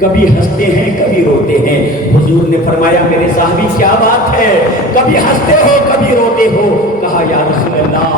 کبھی ہنستے ہیں کبھی روتے ہیں۔ حضور نے فرمایا میرے صحابی کیا بات ہے، کبھی ہنستے ہو کبھی روتے ہو؟ کہا یا رسول اللہ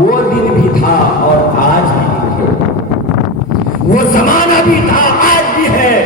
وہ دن بھی تھا اور آج بھی ہے، وہ زمانہ بھی تھا آج بھی ہے،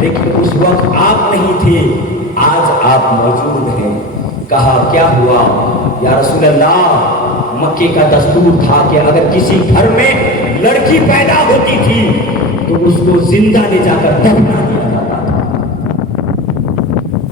لیکن اس وقت آپ نہیں تھے، آج آپ موجود ہیں۔ کہا کیا ہوا یا رسول اللہ؟ مکے کا دستور تھا کہ اگر کسی گھر میں لڑکی پیدا ہوتی تھی تو اس کو زندہ لے جا کر دفنا دیا جاتا تھا۔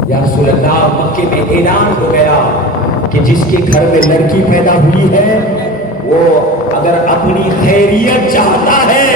یا رسول اللہ مکے میں اعلان ہو گیا کہ جس کے گھر میں لڑکی پیدا ہوئی ہے وہ اگر اپنی خیریت چاہتا ہے،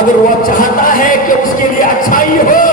اگر وہ چاہتا ہے کہ اس کے لیے اچھائی ہو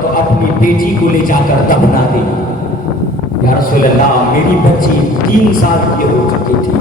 تو اپنی بیٹی کو لے جا کر دفنا دے۔ یا رسول اللہ میری بچی 3 سال کی ہو چکی تھی،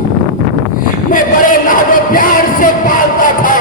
میں بڑے لاڈ و پیار سے پالتا تھا،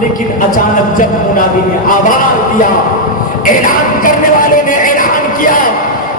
لیکن اچانک جب منادی نے آواز دیا، اعلان کرنے والے نے اعلان کیا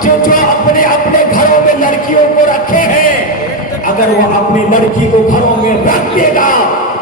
کہ جو اپنے اپنے گھروں میں لڑکیوں کو رکھے ہیں، اگر وہ اپنی لڑکی کو گھروں میں رکھ دے گا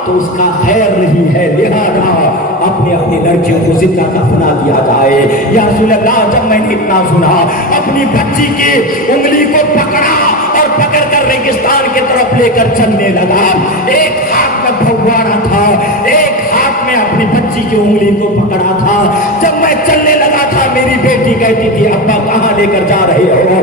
تو اس کا خیر نہیں ہے، لہذا اپنے اپنی لڑکیوں کو زندہ دفنا دیا جائے۔ یا رسول اللہ جب میں نے اتنا سنا اپنی بچی کی انگلی کو پکڑا اور پکڑ کر ریگستان کی طرف لے کر چلنے لگا، ایک ہاتھ میں پھوارا تھا، ایک ہاتھ میں اپنی بچی کی انگلی کو پکڑا تھا۔ جب میں چلنے لگا تھا میری بیٹی کہتی تھی ابا کہاں لے کر جا رہے ہو؟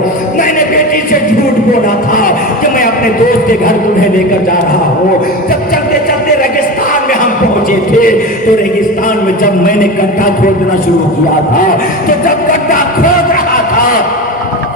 میں نے بیٹی سے جھوٹ بولا تھا کہ میں اپنے دوست کے گھر تمہیں لے کر جا رہا ہوں۔ جب چلتے چلتے ریگستان میں ہم پہنچے تھے تو ریگستان میں جب میں نے گڈھا کھودنا شروع کیا تھا تو جب گڈھا کھود رہا تھا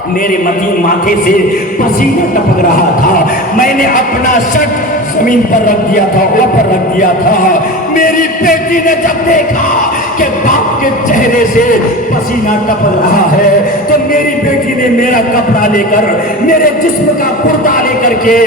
میرے متین ماتھے سے پسینہ ٹپک رہا تھا، میں نے اپنا شرٹ زمین پر رکھ دیا تھا، اوپر رکھ دیا تھا۔ میری بیٹی نے جب دیکھا کہ باپ کے چہرے سے پسینہ ٹپک رہا ہے تو میری بیٹی نے میرا کپڑا لے کر میرے جسم کا پردہ لے کر کے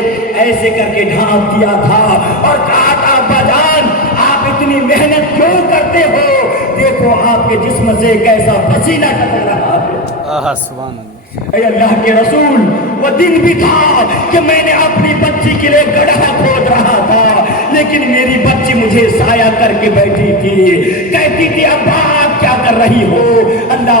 ایسے کر کے ڈھانپ دیا تھا اور کہا تھا ابا جان آپ اتنی محنت کیوں کرتے ہو، دیکھو آپ کے جسم سے کیسا پسینہ ٹپک رہا ہے۔ سبحان اللہ۔ اے اللہ کے رسول وہ دن بھی تھا کہ میں نے اپنی بچی کے لیے گڑھا کھود رہا تھا، لیکن میری بچی مجھے سایہ کر کے بیٹھی تھی، کہتی تھی ابا آپ کیا کر رہی ہو؟ اللہ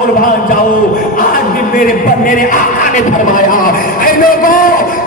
قربان جاؤ آج بھی میرے آقا نے فرمایا اے لوگوں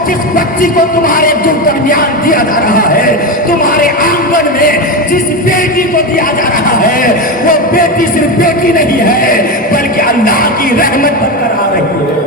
جس بچی کو تمہارے درمیان دیا جا رہا ہے، تمہارے آنگن میں جس بیٹی کو دیا جا رہا ہے وہ بیٹی صرف بیٹی نہیں ہے بلکہ اللہ کی رحمت بن کر آ رہی ہے۔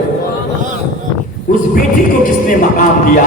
اس بیٹی کو کس نے مقام دیا؟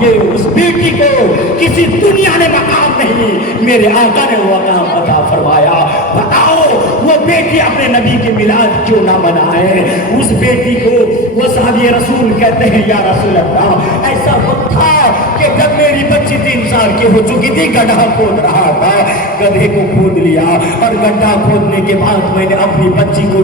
یہ اس بیٹی کو کسی دنیا نے مقام نہیں، میرے آقا نے وہ مقام عطا فرمایا۔ بتاؤ وہ بیٹی اپنے نبی کے میلاد کیوں نہ منائے؟ اس بیٹی کو وہ صحابی رسول کہتے ہیں یا رسول اللہ ایسا وقت تھا کہ جب میری بچی 3 سال کی ہو چکی تھی، گڈھا کھود رہا تھا، گدھے کو کھود لیا اور گڈھا کھودنے کے بعد میں نے اپنی بچی کو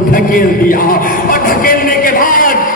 ڈھکیل دیا اور ڈھکیلنے کے بعد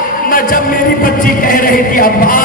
جب میری بچی کہہ رہی تھی ابا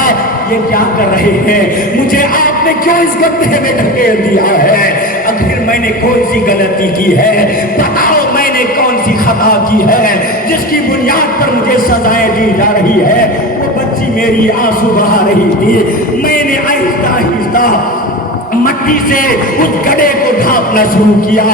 یہ کیا کر رہے ہیں، مجھے آپ نے کیوں اس گڈھے میں ڈھکیل دیا ہے؟ آخر میں نے کون سی غلطی کی ہے؟ بتاؤ میں نے کون سی خطا کی ہے جس کی بنیاد پر مجھے سزائیں دی جا رہی ہے؟ وہ بچی میری آنسو بہا رہی تھی، میں نے آہستہ آہستہ مٹی سے اس گڑھے کو ڈھانپنا شروع کیا۔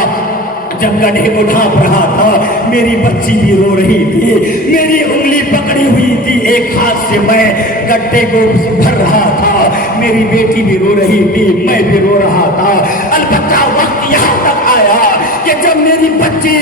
جب گڑھے کو ڈھانپ رہا تھا میری بچی بھی رو رہی تھی، میری انگلی پکڑی ہوئی تھی، ایک ہاتھ سے میں گڈھے کو بھر رہا تھا، میری بیٹی بھی رو رہی تھی، میں بھی رو رہا تھا۔ البتہ وقت یہاں تک آیا کہ جب میری بچی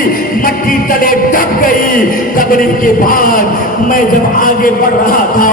مٹی تلے دب گئی، دبنے کے بعد میں جب آگے بڑھ رہا تھا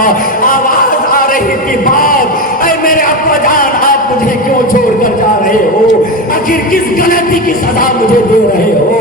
آواز آ رہی تھی باپ اے میرے ابا جان آپ مجھے کیوں چھوڑ کر جا رہے ہو؟ آخر کس غلطی کی سزا مجھے دے رہے ہو؟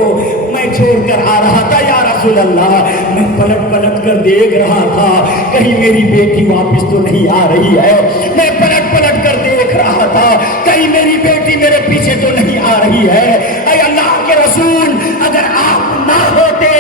میں چھوڑ کر آ رہا تھا یا رسول اللہ، میں پلٹ پلٹ کر دیکھ رہا تھا کہیں میری بیٹی واپس تو نہیں آ رہی ہے، میں پلٹ پلٹ کر دیکھ رہا تھا کہیں میری بیٹی میرے پیچھے تو نہیں آ رہی ہے۔ اے اللہ کے رسول اگر آپ نہ ہوتے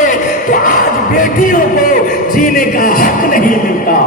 تو آج نہیں ملتا،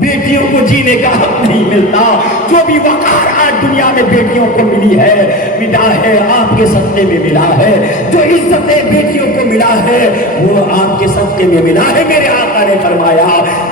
بیٹیوں کو جینے کا حق نہیں ملتا. جو بھی وقار آج دنیا میں بیٹیوں کو ملی ہے ملا ہے آپ کے صدقے میں ملا ہے. جو عزت بیٹیوں کو ملا ہے وہ آپ کے صدقے میں ملا ہے. میرے آقا نے فرمایا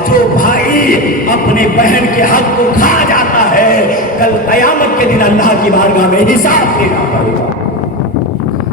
جو بھائی اپنے بہن کے حق کو کھا جاتا ہے کل قیامت کے دن اللہ کی بارگاہ میں حساب دینا پڑے گا.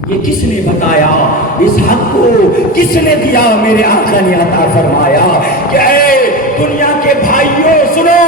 یہ کس نے بتایا؟ اس حق کو کس نے دیا؟ میرے آقا نے عطا فرمایا کہ اے دنیا کے بھائیوں سنو،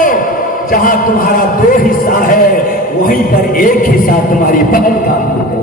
جہاں تمہارا 2 حصہ ہے وہیں پر 1 حصہ تمہاری بہن کا ہے.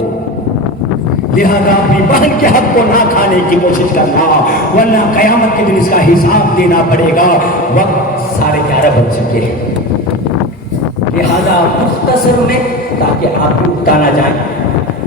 لہذا اپنی بہن کے حق کو نہ کھانے کی کوشش کرنا، ورنہ قیامت کے دن اس کا حساب دینا پڑے گا. وقت 11:30 بج چکے ہیں، لہذا مختصر میں تاکہ آپ بھی اکتا نہ جائیں.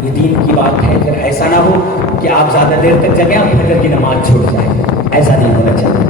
یہ دین کی بات ہے، پھر ایسا نہ ہو کہ آپ زیادہ دیر تک جگیں اور فجر کی نماز چھوڑ جائیں. ایسا نہیں ہونا چاہیے.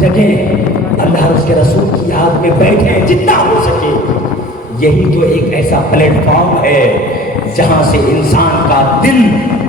جگیں، اللہ اور اس کے رسول کی یاد میں بیٹھیں جتنا ہو سکے. یہی تو ایک ایسا پلیٹ فارم ہے جہاں سے انسان کا دل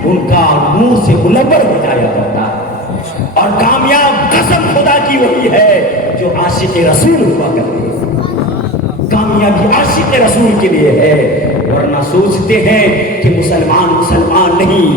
ان کا نور سے منور ہو جایا کرتا ہے. اور کامیاب قسم خدا کی وہی ہے جو عاشق رسول ہوا کرتے ہیں. کامیابی عاشق رسول کے لیے ہے. ورنہ سوچتے ہیں کہ مسلمان نہیں،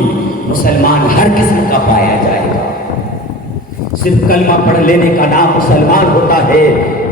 مسلمان ہر قسم کا پایا جائے گا. صرف کلمہ پڑھ لینے کا نام مسلمان ہوتا ہے،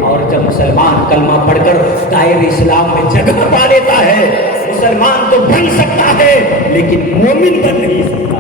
اور جب مسلمان کلمہ پڑھ کر دائرہ اسلام میں جگہ پا لیتا ہے مسلمان تو بن سکتا ہے لیکن مومن بن نہیں سکتا.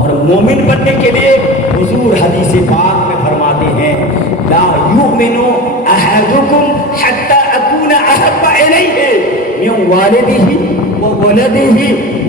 اور مومن بننے کے لیے حضور حدیث پاک میں فرماتے ہیں لا یؤمن احدکم حتی اکون احب الیہ من والدہ وولدہ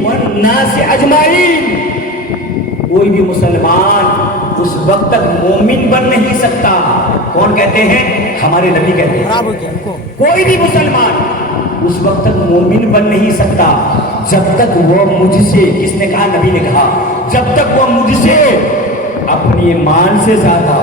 والناس اجمعین. کوئی بھی مسلمان اس وقت تک مومن بن نہیں سکتا. کون کہتے ہیں؟ ہمارے نبی کہتے ہیں کوئی بھی مسلمان اس وقت تک مومن بن نہیں سکتا جب تک وہ مجھ سے، کس نے کہا؟ نبی نے کہا، جب تک وہ مجھ سے اپنی مال سے زیادہ،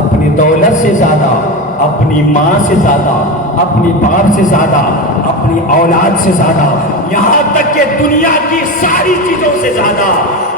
اپنی دولت سے زیادہ، اپنی ماں سے زیادہ، اپنی باپ سے زیادہ، اپنی اولاد سے زیادہ، یہاں تک کہ دنیا کی ساری چیزوں سے زیادہ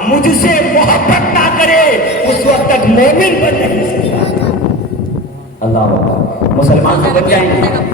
مجھ سے محبت نہ کرے اس وقت تک مومن بن نہیں سکتا. اللہ اکبر. مسلمان تو بن جائیں گے.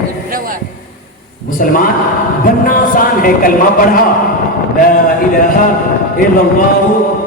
مسلمان بننا آسان ہے. کلمہ پڑھا لا الہ الا اللہ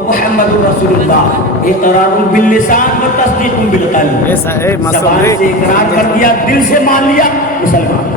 محمد رسول اللہ، اقرار باللسان و تصدیق بالقلب. زبان سے اقرار کر دیا، دل سے مان لیا، مسلمان.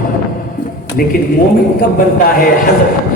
لیکن مومن کب بنتا ہے؟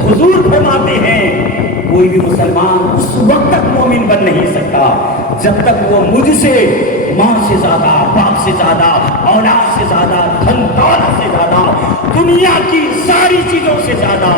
حضور فرماتے ہیں کوئی بھی مسلمان اس وقت تک مومن بن نہیں سکتا جب تک وہ مجھ سے ماں سے زیادہ، باپ سے زیادہ، اولاد سے زیادہ، دھن دولت سے زیادہ، دنیا کی ساری چیزوں سے زیادہ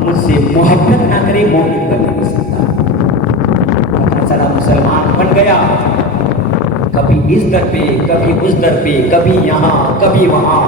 مجھ سے محبت نہ کرے، مومن بن نہیں سکتا. پتہ چلا مسلمان بن گیا، کبھی اس در پہ، کبھی اس در پہ، کبھی یہاں کبھی وہاں.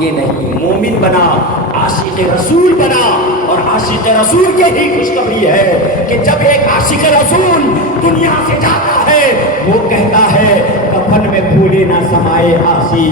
یہ نہیں، مومن بنا، عاشق رسول بنا. اور عاشق رسول کی ہی خوشخبری ہے کہ جب ایک عاشق رسول دنیا سے جاتا ہے وہ کہتا ہے کفن میں پھولے نہ سمائے آسی.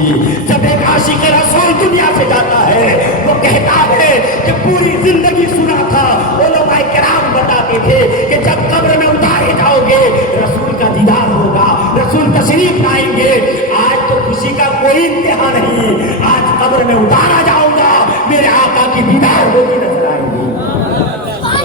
جب ایک عاشق رسول دنیا سے جاتا ہے وہ کہتا ہے کہ پوری زندگی سنا تھا، علماء کرام بتاتے تھے کہ جب قبر میں اتارے جاؤ گے رسول کا دیدار ہوگا، رسول تشریف لائیں گے. آج تو خوشی کا کوئی انتہا نہیں. آج قبر میں اتارا جاؤں گا، میرے آقا کی دیدار ہوگی، نظر آئیں گی،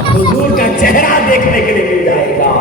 حضور کا چہرہ دیکھنے کے لیے مل جائے گا.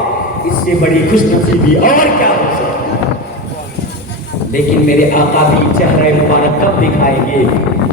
اس سے بڑی خوش نصیبی اور کیا ہو سکتا. لیکن میرے آقا بھی چہرہ مبارک کب دکھائیں گے؟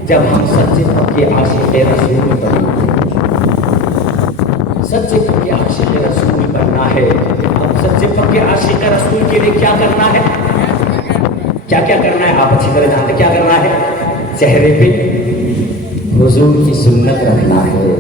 جب ہم سچے پکے عاشق رسول بنیں گے. سچے پکے عاشق رسول بننا ہے. اب سچے پکے عاشق رسول کے لیے کیا کرنا ہے؟ کیا کیا کرنا ہے؟ آپ اچھی طرح جانتے کیا کرنا ہے. چہرے پہ حضور کی سنت رکھنا ہے.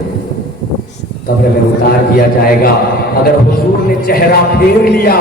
قبر میں اتار دیا جائے گا، اگر حضور نے چہرہ پھیر لیا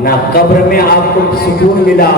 نہ قبر میں آپ کو سکون ملا،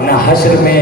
نہ حشر میں،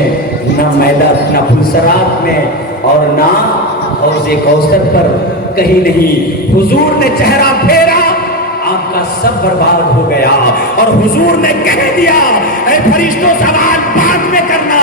نہ میدان، نہ پلسرات میں، اور نہ حوض کوثر پر، کہیں نہیں. حضور نے چہرہ پھیرا آپ کا سب برباد ہو گیا. اور حضور نے کہہ دیا اے فرشتوں سوال بعد میں کرنا،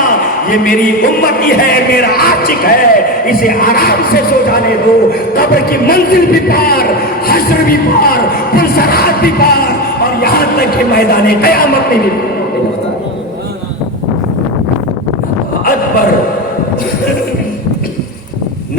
یہ میری امتی ہے، میرا عاشق ہے، اسے آرام سے سو جانے دو. قبر کی منزل بھی پار، حشر بھی پار، پلسرات بھی پار، اور یہاں تک کہ میدان قیامت میں بھی.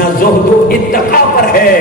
نہ زہد و اتقا پر ہے،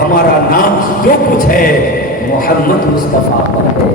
ہمارا نام جو کچھ ہے محمد مصطفیٰ پر ہے۔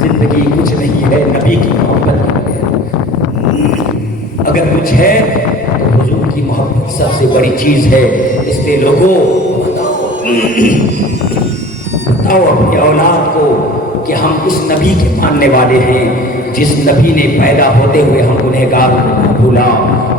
زندگی کچھ نہیں ہے نبی کی محبت کے بغیر، اگر کچھ ہے تو حضور کی محبت سب سے بڑی چیز ہے۔ اس لیے لوگوں بتاؤ اپنی اولاد کو کہ ہم اس نبی کے ماننے والے ہیں جس نبی نے پیدا ہوتے ہوئے ہم گنہگار کو بھولا،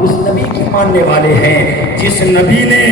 اس نبی کے ماننے والے ہیں جس نبی نے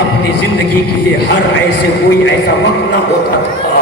اپنی زندگی کے لیے ہر ایسے کوئی ایسا وقت نہ ہوتا تھا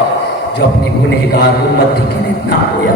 جو اپنی گنہگار امت کے لیے نہ ہویا۔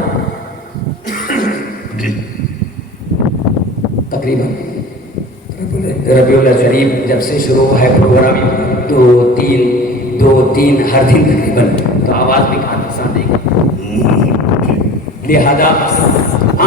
تقریباً ربیع الشریف جب سے شروع ہے پروگرام، دو تین ہر دن تقریباً، تو آواز بھی کھانا ساتھ دے گا، لہذا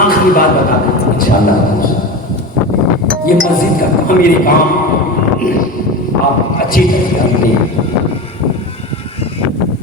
آخری بات بتا دوں انشاءاللہ، یہ مسجد کا تعمیری کام آپ اچھی طرح کریں گے۔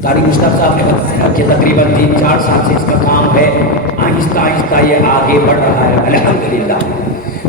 قاری مشتاق صاحب نے بتایا کہ تقریباً 3-4 سال سے اس کا کام ہے، آہستہ آہستہ یہ آگے بڑھ رہا ہے الحمدللہ۔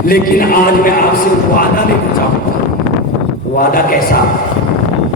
لیکن آج میں آپ سے وعدہ لینا چاہوں گا۔ وعدہ کیسا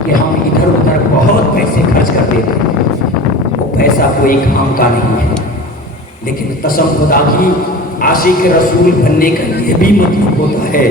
کہ ہم ادھر ادھر بہت پیسے خرچ کر دیتے ہیں، وہ پیسہ کوئی کام کا نہیں ہے، لیکن قسم خدا کی عاشق رسول بننے کا یہ بھی مطلب ہوتا ہے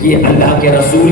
کہ اللہ کے رسول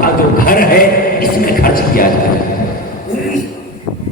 کا جو گھر ہے اس میں خرچ کیا جائے۔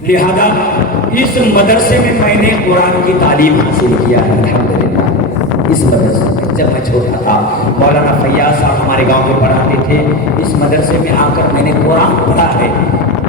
لہذا اس مدرسے میں نے قرآن کی تعلیم حاصل کیا ہے الحمدللہ۔ اس مدرسے میں جب میں چھوٹا تھا، مولانا فیاض صاحب ہمارے گاؤں میں پڑھاتے تھے، اس مدرسے میں آ کر میں نے قرآن پڑھا ہے،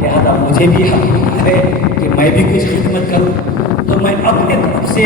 لہذا مجھے بھی حق ہے کہ میں بھی کچھ خدمت کروں، تو میں اپنے طرف سے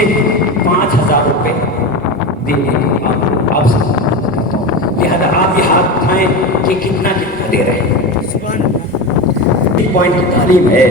5000 روپے دینے کے آپ سے کرتا ہوں۔ لہذا آپ یہ ہاتھ اٹھائیں کہ کتنا دے رہے ہیں۔ ایک پوائنٹ کی تعلیم ہے،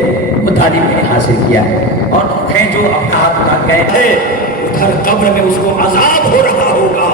وہ تعلیم میں نے حاصل کیا ہے، اور ہیں جو اپنا ہاتھ اٹھا گئے تھے ادھر قبر میں اس کو عذاب ہو رہا ہوگا،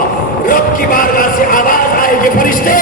رب کی بارگاہ سے آواز آئے گی فرشتے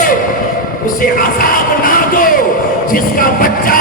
اسے عذاب نہ دو جس کا بچہ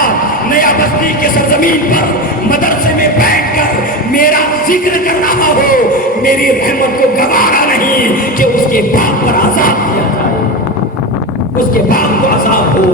نیا بستی کے سرزمین پر مدرسے میں بیٹھ کر میرا ذکر کر رہا ہو، میری رحمت کو گوارا نہیں کہ اس کے باپ پر عذاب کیا جائے، اس کے باپ کو عذاب ہو۔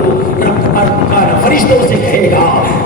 رب تبارک فرشتوں سے کہے گا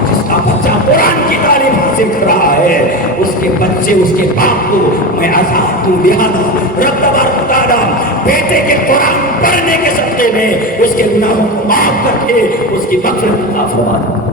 جس کا بچہ قرآن کی تعلیم حاصل کر رہا ہے اس کے بچے اس کے باپ کو میں عذاب دوں، لہذا رب تبارک تعالیٰ بیٹے کے قرآن پڑھنے کے صدقے میں اس کے گناہوں کو معاف کر کے اس کی مغفرت عطا فرما دے۔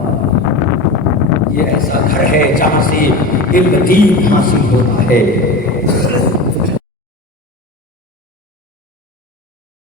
یہ ایسا گھر ہے جہاں سے علم دین حاصل ہوتا ہے۔